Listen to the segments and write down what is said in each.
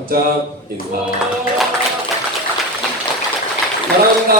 각자 인사. 사랑합니다.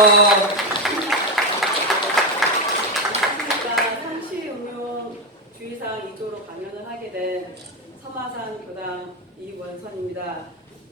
안녕하십니까. 상시응용 주의사항 2조로 강연을 하게 된 서마산 교당 이원선입니다.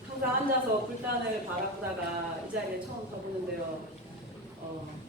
항상 앉아서 불단을 바라보다가 이 자리에 처음 서보는데요.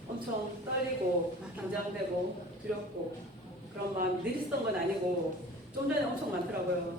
엄청 떨리고 긴장되고 두렵고 그런 마음 늘 있었던 건 아니고 좀 전에 엄청 많더라고요.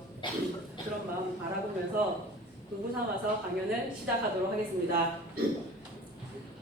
그런 마음 바라보면서 공부 삼아서 강연을 시작하도록 하겠습니다.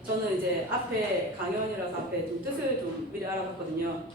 저는 이제 앞에 강연이라서 앞에 좀 뜻을 좀 미리 알아봤거든요.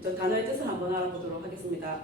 저 단어의 뜻을 한번 알아보도록 하겠습니다.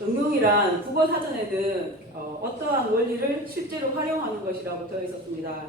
응용이란 국어 사전에는 어떠한 원리를 실제로 활용하는 것이라고 되어 있었습니다.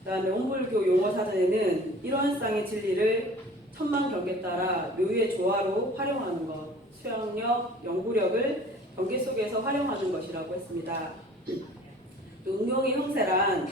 그다음에 온불교 용어 사전에는 이러한 쌍의 진리를 천만 경계에 따라 묘의 조화로 활용하는 것, 수영력, 연구력을 경계 속에서 활용하는 것이라고 했습니다. 또 응용의 형세란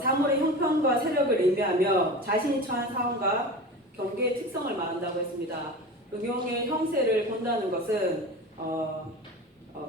사물의 형편과 세력을 의미하며 자신이 처한 상황과 경계의 특성을 말한다고 했습니다. 응용의 형세를 본다는 것은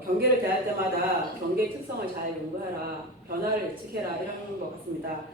경계를 대할 때마다 경계의 특성을 잘 연구해라, 변화를 예측해라 이런 것 같습니다.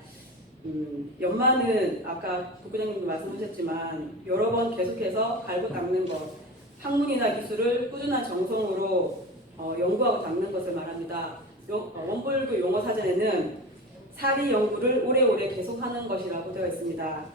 연마는 아까 국부장님도 말씀하셨지만 여러 번 계속해서 갈고 닦는 것, 학문이나 기술을 꾸준한 정성으로 연구하고 닦는 것을 말합니다. 원불교 용어 사전에는 사리 연구를 오래오래 계속하는 것이라고 되어 있습니다.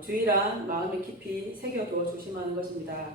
주의란 마음에 깊이 새겨두어 조심하는 것입니다.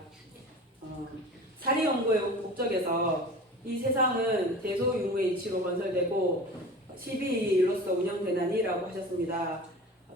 사리 연구의 목적에서 이 세상은 대소유무의 이치로 건설되고 12일로서 운영되나니라고 하셨습니다.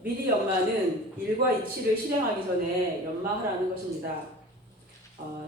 미리 연마는 일과 이치를 실행하기 전에 연마하라는 것입니다.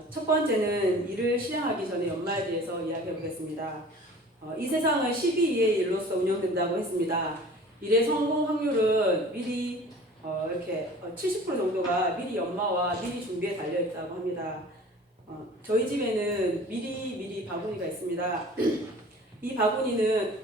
첫 번째는 일을 실행하기 전에 연마에 대해서 이야기해 보겠습니다. 이 세상은 12의 일로서 운영된다고 했습니다. 일의 성공 확률은 미리 이렇게 70% 정도가 미리 연마와 미리 준비에 달려 있다고 합니다. 저희 집에는 미리 바구니가 있습니다. 이 바구니는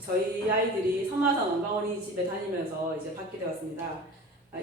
저희 아이들이 서마산 원광어린이집에 다니면서 이제 받게 되었습니다.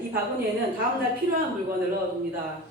이 바구니에는 다음날 필요한 물건을 넣어둡니다.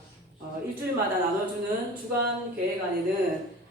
일주일마다 나눠주는 주간 계획안에는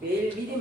매일 미리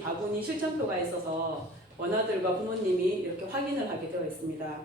바구니 실천표가 있어서 원아들과 부모님이 이렇게 확인을 하게 되어 있습니다.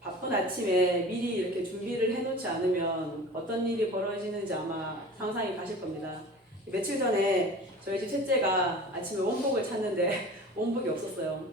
바쁜 아침에 미리 이렇게 준비를 해놓지 않으면 어떤 일이 벌어지는지 아마 상상이 가실 겁니다. 며칠 전에 저희 집 셋째가 아침에 원복을 찾는데 원복이 없었어요.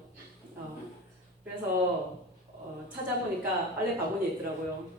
그래서 찾아보니까 빨래 바구니에 있더라고요.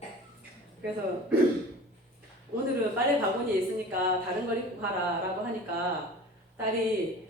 그래서 오늘은 빨래 바구니에 있으니까 다른 걸 입고 가라 라고 하니까 딸이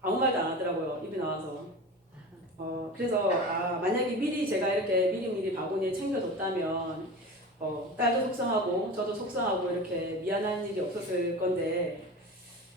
아무 말도 안 하더라고요. 입이 나와서. 그래서 만약에 미리 제가 이렇게 미리 바구니에 챙겨뒀다면 딸도 속상하고 저도 속상하고 이렇게 미안한 일이 없었을 건데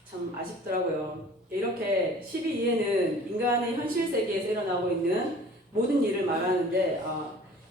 참 아쉽더라고요. 이렇게 12위에는 인간의 현실 세계에서 일어나고 있는 모든 일을 말하는데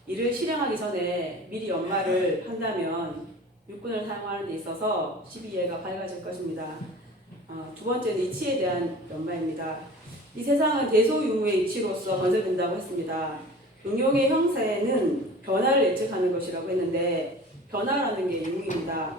일을 실행하기 전에 미리 연마를 한다면 육군을 사용하는 데 있어서 12위가 밝아질 것입니다. 두 번째는 이치에 대한 연마입니다. 이 세상은 대소유무의 이치로서 건설된다고 했습니다. 응용의 형세는 변화를 예측하는 것이라고 했는데 변화라는 게 응용입니다.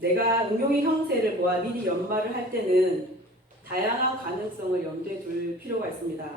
내가 응용의 형세를 보아 미리 연마를 할 때는 다양한 가능성을 염두에 둘 필요가 있습니다.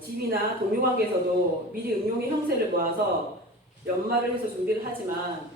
집이나 동료관계에서도 미리 응용의 형세를 보아서 연마를 해서 준비를 하지만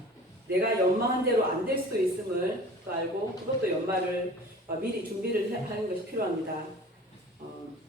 내가 연마한 대로 안 될 수도 있음을 알고 그것도 연마를 미리 준비를 하는 것이 필요합니다.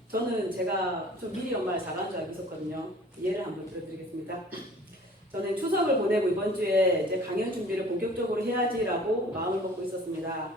저는 제가 좀 미리 연마를 잘하는 줄 알고 있었거든요. 예를 한번 들어드리겠습니다. 저는 추석을 보내고 이번 주에 이제 강연 준비를 본격적으로 해야지라고 마음을 먹고 있었습니다.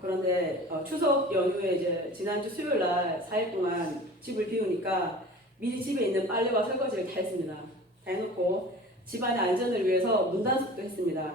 그런데 추석 연휴에 이제 지난주 수요일 날 4일 동안 집을 비우니까 미리 집에 있는 빨래와 설거지를 다 했습니다. 다 해놓고 집안의 안전을 위해서 문단속도 했습니다.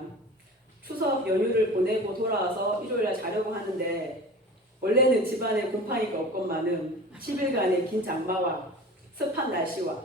추석 연휴를 보내고 돌아와서 일요일 날 자려고 하는데 원래는 집안에 곰팡이가 없건만은 10일간의 긴 장마와 습한 날씨와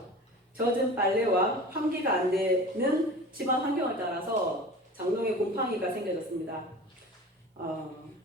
젖은 빨래와 환기가 안 되는 집안 환경을 따라서 장롱에 곰팡이가 생겨졌습니다.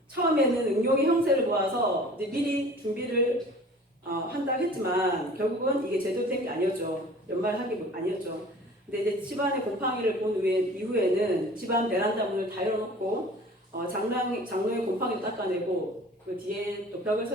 처음에는 응용의 형세를 보아서 이제 미리 준비를 한다고 했지만 결국은 이게 제대로 된 게 아니었죠. 연말하기 아니었죠. 근데 이제 집안의 곰팡이를 본 이후에는 집안 베란다 문을 다 열어놓고 장롱의 곰팡이도 닦아내고 그 뒤에 또 벽을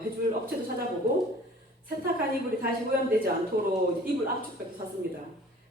해줄 업체도 찾아보고 세탁한 이불이 다시 오염되지 않도록 이불 압축팩도 샀습니다.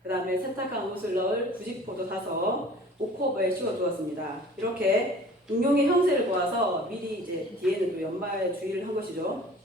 그 다음에 세탁한 옷을 넣을 부직포도 사서 옷 커버에 씌워두었습니다. 이렇게 응용의 형세를 보아서 미리 이제 뒤에는 또 연말에 주의를 한 것이죠.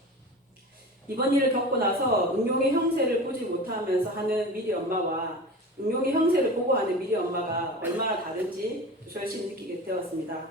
이번 일을 겪고 나서 응용의 형세를 보지 못하면서 하는 미리 엄마와 응용의 형세를 보고 하는 미리 엄마가 얼마나 다른지 절실히 느끼게 되었습니다.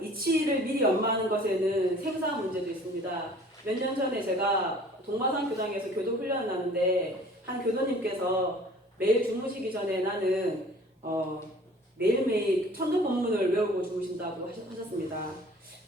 이치를 미리 엄마하는 것에는 생사 문제도 있습니다. 몇 년 전에 제가 동마산 교장에서 교도 훈련을 하는데 한 교도님께서 매일 주무시기 전에 나는 매일매일 천도 본문을 외우고 주무신다고 하셨습니다.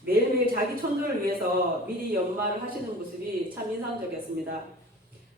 매일매일 자기 천도를 위해서 미리 연마를 하시는 모습이 참 인상적이었습니다.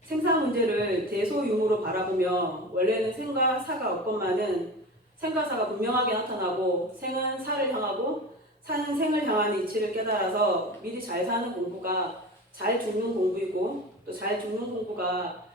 생사 문제를 대소유무로 바라보며 원래는 생과 사가 없건만은 생과 사가 분명하게 나타나고 생은 사를 향하고 사는 생을 향하는 이치를 깨달아서 미리 잘 사는 공부가 잘 죽는 공부이고 또 잘 죽는 공부가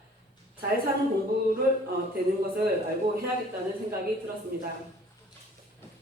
잘 사는 공부를 되는 것을 알고 해야겠다는 생각이 들었습니다.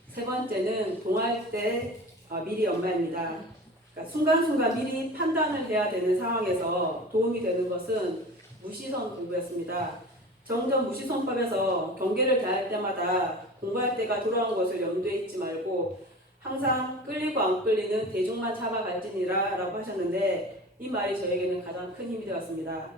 세 번째는 동화할 때 미리 엄마입니다. 그러니까 순간순간 미리 판단을 해야 되는 상황에서 도움이 되는 것은 무시성 공부였습니다. 정전 무시성법에서 경계를 다할 때마다 공부할 때가 돌아온 것을 염두에 있지 말고 항상 끌리고 안 끌리는 대중만 잡아갈지니라 라고 하셨는데 이 말이 저에게는 가장 큰 힘이 되었습니다.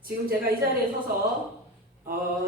지금 제가 이 자리에 서서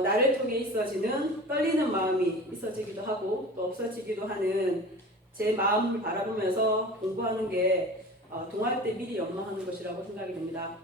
나를 통해 있어지는 떨리는 마음이 있어지기도 하고 또 없어지기도 하는 제 마음을 바라보면서 공부하는 게 동화할 때 미리 연마하는 것이라고 생각이 됩니다.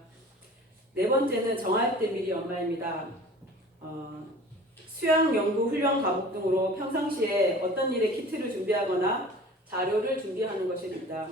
네 번째는 정할 때 미리 연마입니다. 수양, 연구, 훈련, 과목 등으로 평상시에 어떤 일에 키트를 준비하거나 자료를 준비하는 것입니다.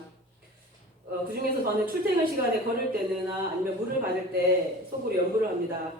그 중에서 저는 출퇴근 시간에 걸을 때나 아니면 물을 받을 때 속으로 연구를 합니다.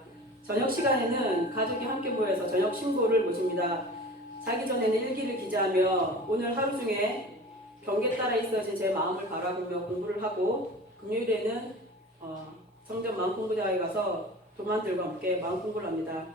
저녁 시간에는 가족이 함께 모여서 저녁 신고를 모십니다. 자기 전에는 일기를 기재하며 오늘 하루 중에 경계 따라 있어진 제 마음을 바라보며 공부를 하고 금요일에는 성전 마음공부장에 가서 도만들과 함께 마음공부를 합니다.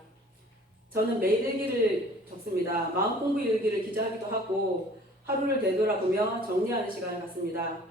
저는 매일 일기를 적습니다. 마음공부 일기를 기재하기도 하고 하루를 되돌아보며 정리하는 시간을 갖습니다.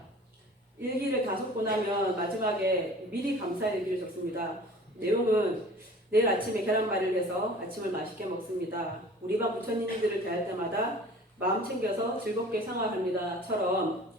일기를 다 적고 나면 마지막에 미리 감사 일기를 적습니다. 내용은 내일 아침에 계란말이를 해서 아침을 맛있게 먹습니다. 우리 반 부처님들을 대할 때마다 마음 챙겨서 즐겁게 생활합니다.처럼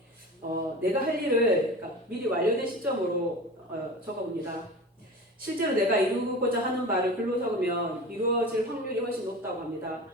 내가 할 일을 미리 완료된 시점으로 적어봅니다. 실제로 내가 이루고자 하는 바를 글로 적으면 이루어질 확률이 훨씬 높다고 합니다.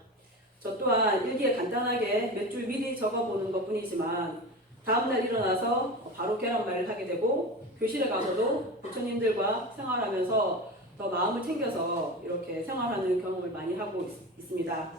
저 또한 일기에 간단하게 몇 줄 미리 적어보는 것뿐이지만 다음날 일어나서 바로 계란말이를 하게 되고 교실에 가서도 부처님들과 생활하면서 더 마음을 챙겨서 이렇게 생활하는 경험을 많이 하고 있습니다.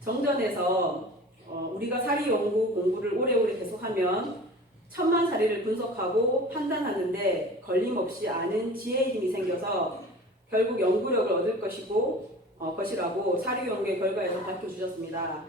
정전에서 우리가 사리 연구 공부를 오래오래 계속하면 천만사리를 분석하고 판단하는데 걸림없이 아는 지혜의 힘이 생겨서 결국 연구력을 얻을 것이라고 사리 연구의 결과에서 밝혀주셨습니다.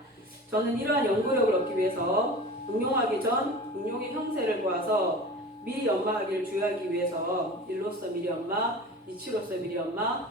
저는 이러한 연구력을 얻기 위해서 응용하기 전 응용의 형세를 보아서 미리 연마하기를 주의하기 위해서 일로서 미리 연마, 이치로서 미리 연마,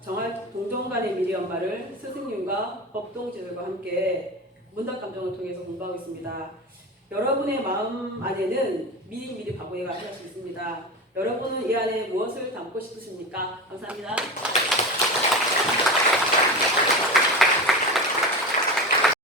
정할 동정간의 미리 연마를 스승님과 법동지들과 함께 문답감정을 통해서 공부하고 있습니다. 여러분의 마음 안에는 미리 바구니가 하나씩 있습니다. 여러분은 이 안에 무엇을 담고 싶으십니까? 감사합니다.